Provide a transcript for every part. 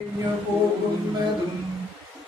പോകുന്നതും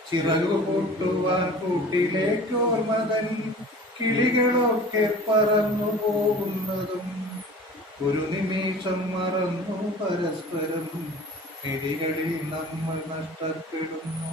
ചിറകു പൊട്ടുവാൻ കൂട്ടിലേക്കോർമതൻ കിളികളൊക്കെ പറന്നു പോകുന്നതും ഒരു നിമിഷം മറന്നു പരസ്പരം മിഴികളിൽ നമ്മൾ നഷ്ടപ്പെടുന്നു.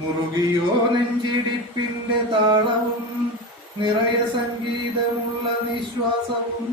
മുറുകിയോ നെഞ്ചിടിപ്പിന്റെ താളവും നിറയെ സംഗീതമുള്ള നിശ്വാസവും,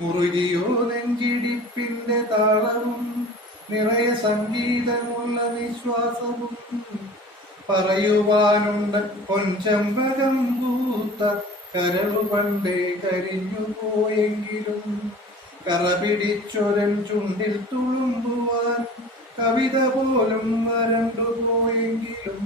മുറുകിയോ നെഞ്ചിടിപ്പിന്റെ താളവും നിറയെ സംഗീതമുള്ള നിശ്വാസവും, പറയുവാനുണ്ട് പൊൻചമ്പകം പൂത്ത കരളു പണ്ടേ കരിഞ്ഞു പോയെങ്കിലും, കറപിടിച്ചൊരൻ ചുണ്ടിൽ തുളുമ്പുവാൻ കവിത പോലും വരണ്ടു പോയെങ്കിലും,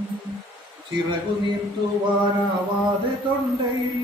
ചിറകു നീർത്തുവാനാവാതെ തൊണ്ടയിൽ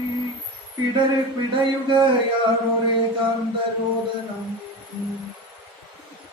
പിടയുകയാണൊരേകാന്തരോദനം.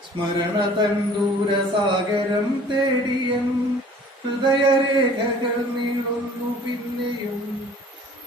സ്മരണ തൻ ദൂരസാഗരം തേടിയൻ ഹൃദയരേഖകൾ നീളുന്നു പിന്നെയും,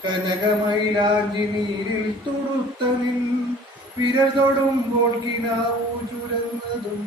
കനകമൈലാഞ്ചി നീരിൽ തുടുത്ത നിൻ വിരൽ തൊടുമ്പോൾ കിനാവു ചുരന്നതും,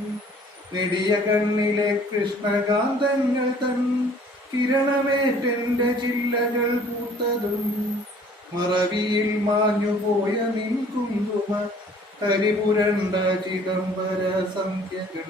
നെടിയ കണ്ണിലെ കൃഷ്ണകാന്തങ്ങൾ തൻ കിരണമേറ്റെന്റെ ചില്ലകൾ പൂത്തതും, മറവിയിൽ മാഞ്ഞുപോയ നിൻ കുങ്കുമ കരിപുരണ്ട ചിദംബര സംഖ്യകൾ,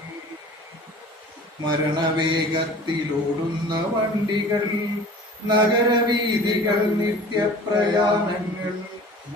മരണവേഗത്തിലോടുന്ന വണ്ടികൾ, നഗരവീഥികൾ, നിത്യപ്രയാണങ്ങൾ,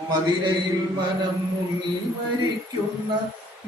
മതിരയിൽ മനം മുങ്ങി മരിക്കുന്ന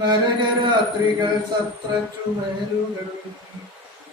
നരകരാത്രികൾ, സത്രച്ചുമരുകൾ,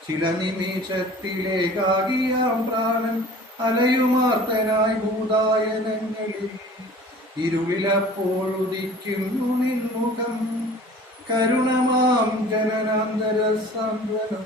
ചില നിമിഷത്തിലേക്കാകിയാം പ്രാണൻ അലയുമാർത്തനായി ഭൂതായനങ്ങളിൽ, ഇരുളിലപ്പോഴുദിക്കുന്നു നിൻമുഖം കരുണമാം ജനനാന്തര സാന്ത്വനം.